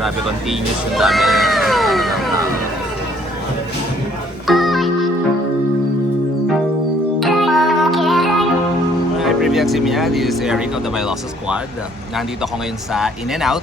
Grabe, continuous yung dami ng tao. Hi, Privyag Simya. This is Eric of the Bailosa Squad. Nandito ako ngayon sa In-N-Out.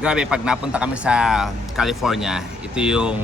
Grabe, pag napunta kami sa California, ito yung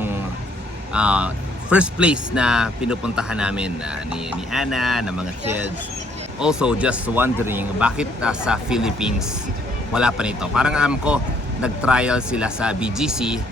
first place na pinupuntahan namin ni Anna, ng mga kids. Also, just wondering, bakit sa Philippines wala pa nito? Parang alam ko, nag-trial sila sa BGC,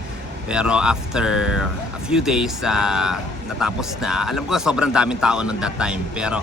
pero after a few days, natapos na. Alam ko, sobrang daming tao noon that time, pero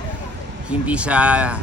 hindi siya,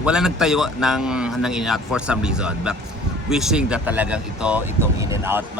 wala nagtayo ng In-N-Out for some reason. But wishing that talagang itong In-N-Out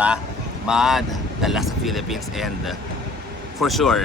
madala sa Philippines, and for sure,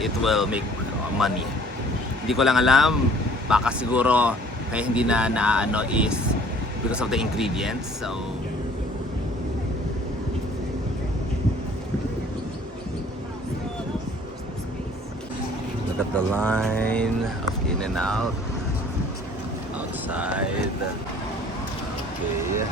it will make money. Hindi ko lang alam, baka siguro kaya hindi na is because of the ingredients. So look at the line of In-N-Out outside. Okay,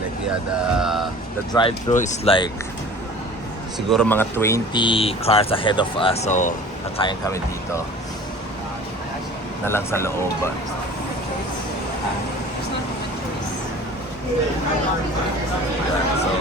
like the drive-thru is like siguro mga 20 cars ahead of us, so kakain kami dito na lang sa loob. Yan, so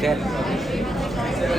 Ken,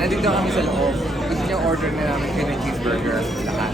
nandito kami sa loob. Gusto niyo order na namin kayo ng cheeseburger lahat.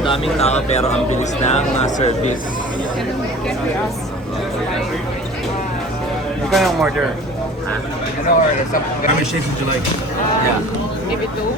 ang daming tao pero ang bilis ng service. Ikaw yung order. Ha? Ano order? How many shakes would you like? Yeah. Maybe two.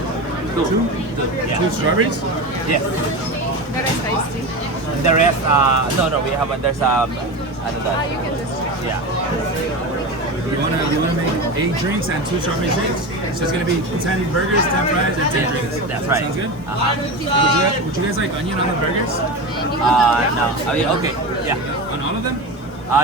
Two? Yeah. 2 strawberries? Yes. The rest iced tea. The rest, no, we have, there's ano that? You can just check. Yeah. You wanna make 8 drinks and 2 strawberry shakes? So it's gonna be 10 burgers, 10 fries, and 10 drinks. That's right. Sounds good? Uh-huh. Would you guys like onion on the burgers? No. I mean, okay. Yeah. On all of them?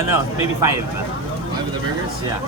No, maybe 5. 5 of the burgers? Yeah.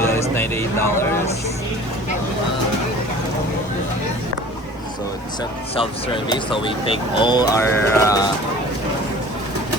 Bill is $98. So it's self-service, so we take all our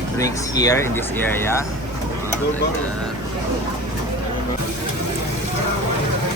drinks here in this area.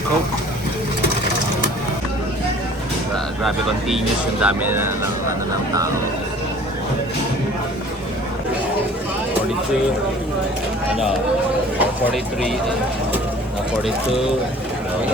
Coke. Grabe, continuous yung dami ng tao. 42, no, 43, 42, ang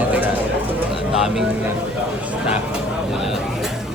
daming staff,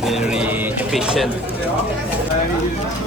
very efficient.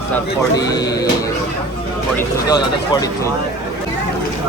Sa 42, no, that's 42.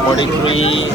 43,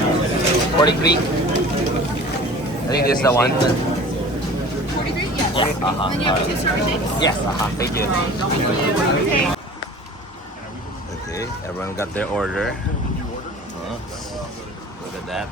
43. I think this is the one. 43? Yes. Uh-huh. And you have two strawberry shakes? Yes, thank you. Okay, everyone got their order. Look at that.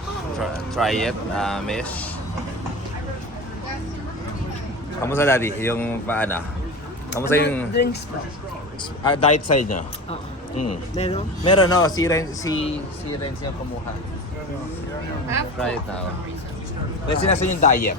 Try it, Mish. Kamusta, Daddy? Yung paano? Kamusta yung Drinks pa. diet side nyo? Oo. Mm. Meron? Meron, no? Si Renz yung kumuha. Half Try it for now. some reason. Kasi nasa yung diet.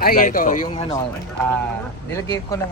Ay, Diet ito, Coke. yung nilagay ko ng...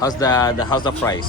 How's the fries?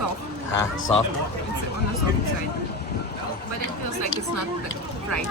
Soft. Ha? Soft? It's on the soft side. But it feels like it's not the fried.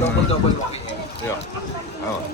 Double. Yeah. Oh.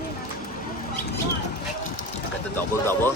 Got the double.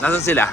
Nasaan sila?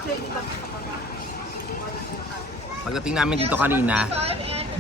Pagdating namin dito kanina,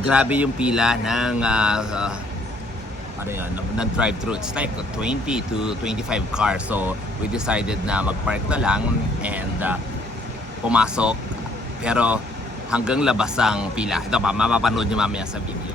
grabe yung pila ng ng drive-thru. It's like 20 to 25 cars. So we decided na mag-park na lang and pumasok. Pero hanggang labas ang pila. Ito pa, mapapanood nyo mamaya sa video.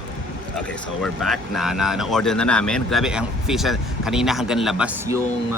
Okay, so we're back na-order na namin. Grabe ang efficient. Kanina hanggang labas yung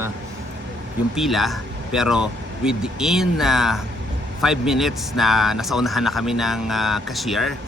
pila, pero within 5 minutes na nasaunahan na kami ng cashier.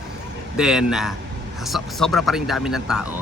Then sobra pa rin dami ng tao.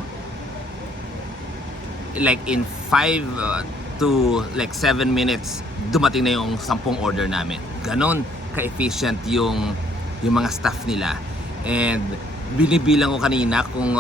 Like in 5 to like 7 minutes dumating na yung 10 order namin. Ganon ka-efficient yung mga staff nila. And binibilang ko kanina kung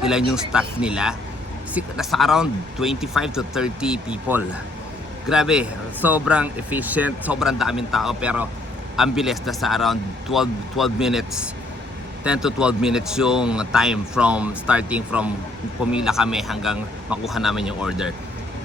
ilan yung staff nila. Nasa around 25 to 30 people. Grabe, sobrang efficient, sobrang daming tao, pero ang bilis na sa around 12 minutes. 10 to 12 minutes yung time starting from pumila kami hanggang makuha namin yung order.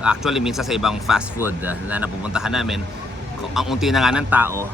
Actually, minsan sa ibang fast food na napupuntahan namin, ang unti na nga ng tao,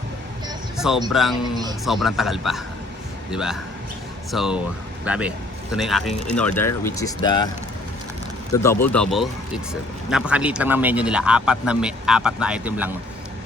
sobrang tagal pa. Di ba? So, grabe. Ito na yung aking in-order, which is the double-double. It's napakaliit lang ng menu nila. Apat na item lang.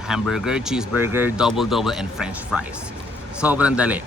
Hamburger, cheeseburger, double-double, and french fries. Sobrang dali.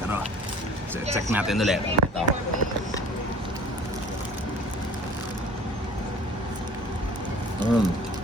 Pero, check natin ulit. Ito.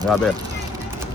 Grabe.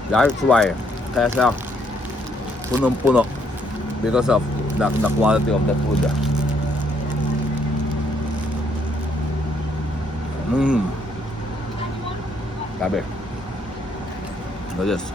That's why. Kaya siya punong-puno. Because of the quality of the food. Grabe. Look at this.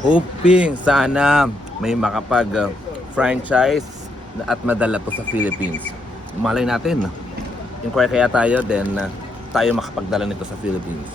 Hoping sana may makapag-franchise at madala to sa Philippines. Malay natin. Inquire kaya tayo, then tayo makapagdala nito sa Philippines.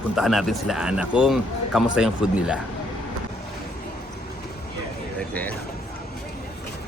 Puntahan natin sila Ana kung kamusta yung food nila. Okay.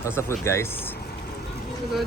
How's the food, guys? Good.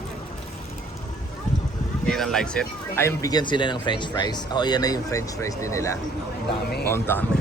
Nathan likes it. Ay, bigyan sila ng french fries. Oh, yan na yung french fries din nila. Ang dami. Oh, ang dami.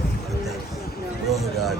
Oh my God.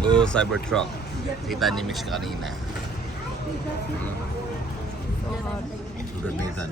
Oh, Cybertruck. Kita ni Mitch kanina. Look at Nathan.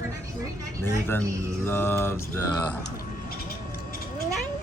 Nathan loves the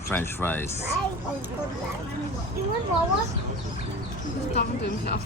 french fries. He's talking to himself.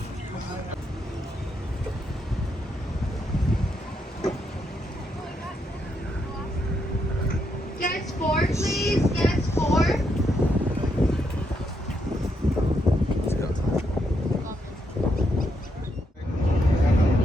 Gets 4, please. Gets 4.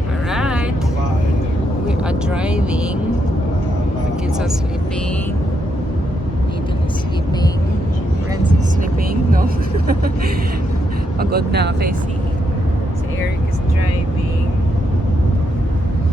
Alright. We are driving. The kids are sleeping. Nathan is sleeping. Francis is sleeping. No. Pagod na kasi si Eric is driving.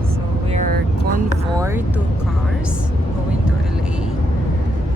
So we are convoy 2 cars going to LA.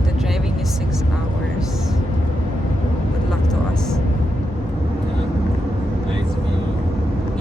The driving is 6 hours. Good luck to us. Nice view.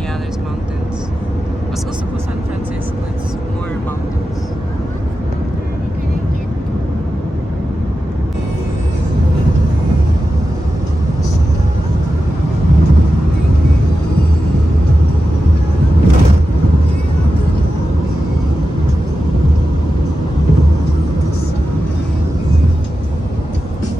Yeah, there's mountains. Mas gusto ko San Francisco. It's more mountains.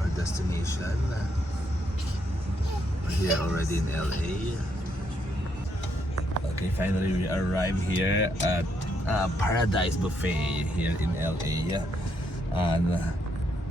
Our destination. We're here already in LA. Okay, finally we arrived here at Paradise Buffet here in LA.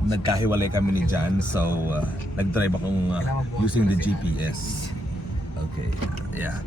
Nagkahiwalay kami ni Jan, so nag-drive akong using the GPS. Okay, yeah.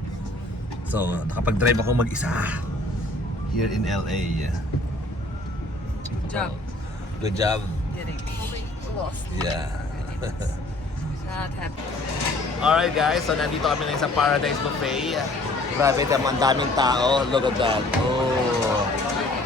So nakapag-drive ako mag-isa here in LA. Good job. Good job. Getting lost. Yeah. Not happy. Alright guys, so nandito kami ngayon sa Paradise Buffet. Grabe, ang daming tao. Look at that. Oh,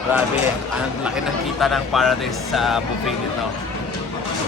grabe. Ang laki ng kita ng Paradise sa buffet nito.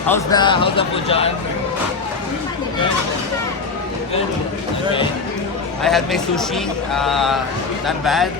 How's the food, John? Good. Good. Okay. I had my sushi. Not bad.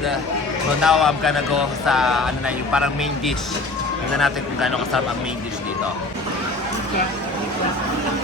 So now I'm gonna go sa ano na yung parang main dish. Tingnan natin kung gaano kasarap ang main dish dito.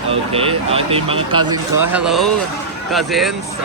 Okay, ito yung mga cousins ko. Hello, cousins. So,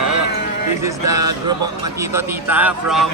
this is the group of Tito Tita from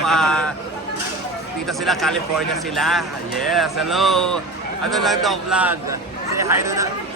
Tita sila, California sila. Yes, hello. Ano lang to, vlog.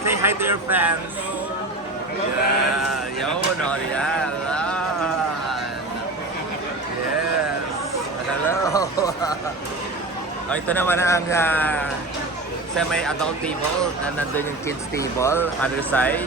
Say hi to your fans. Yeah, yun, oh, yeah. Yes, hello. Oh, ito naman ang semi-adult table. Nandun yung kids table, other side.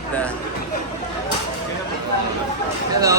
Hello.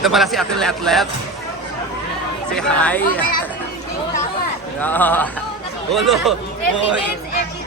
Ito pala si Ate Letlet. Say hi. Oh no. Boy.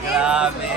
Grabe.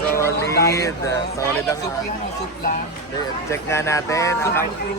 Solid. Solid ang... Soup yung mga soup lang. Check nga natin.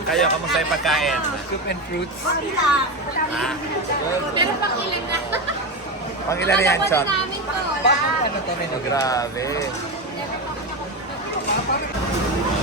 Kayo, kamusta yung pagkain? Soup and fruits. Pero pang ilan na. Pang ilan na yan, Chot? namin to. Bakit ano to rin? Oh, grabe.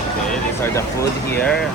Okay, these are the food here.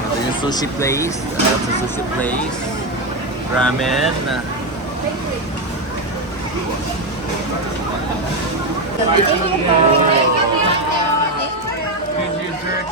Ito yung sushi place. That's the sushi place. Ramen.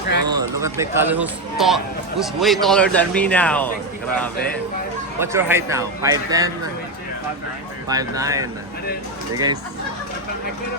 Oh, look at the color who's way taller than me now. Grabe. What's your height now? 5'10"? 5'9". You guys,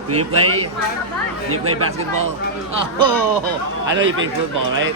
do you play? Do you play basketball? Oh, I know you play football, right?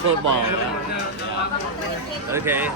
Football. Yeah. Okay.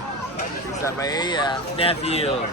These are my nephew.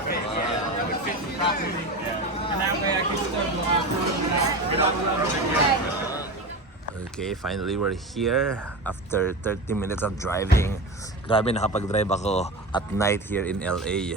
Okay, finally we're here after 30 minutes of driving. Grabe, nakapag-drive ako at night here in LA.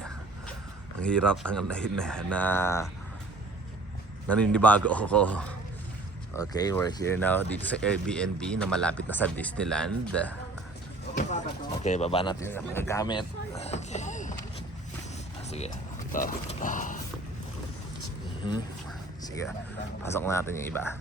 Ang hirap, ang naninibago ako. Okay, we're here now dito sa Airbnb na malapit na sa Disneyland. Okay, baba natin yung mga gamit. Sige, ito. Sige, pasok na natin yung iba.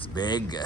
It's big.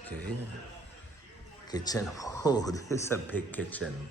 Okay. Kitchen. Oh, this is a big kitchen.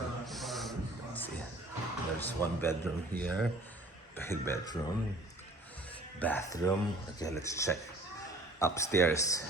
Let's see. There's one bedroom here. Big bedroom. Bathroom. Okay, let's check upstairs.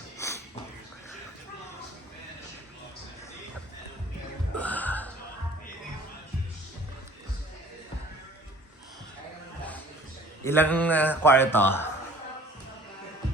Ilang kwarto?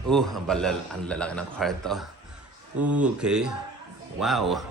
Ang lalaki ng kwarto. Okay. Wow.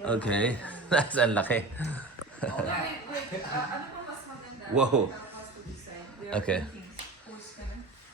Okay. That's ang laki. Whoa. Okay.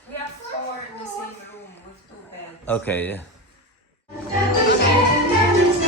We have 4 in the same room with 2 beds. Okay.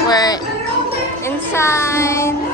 We're inside.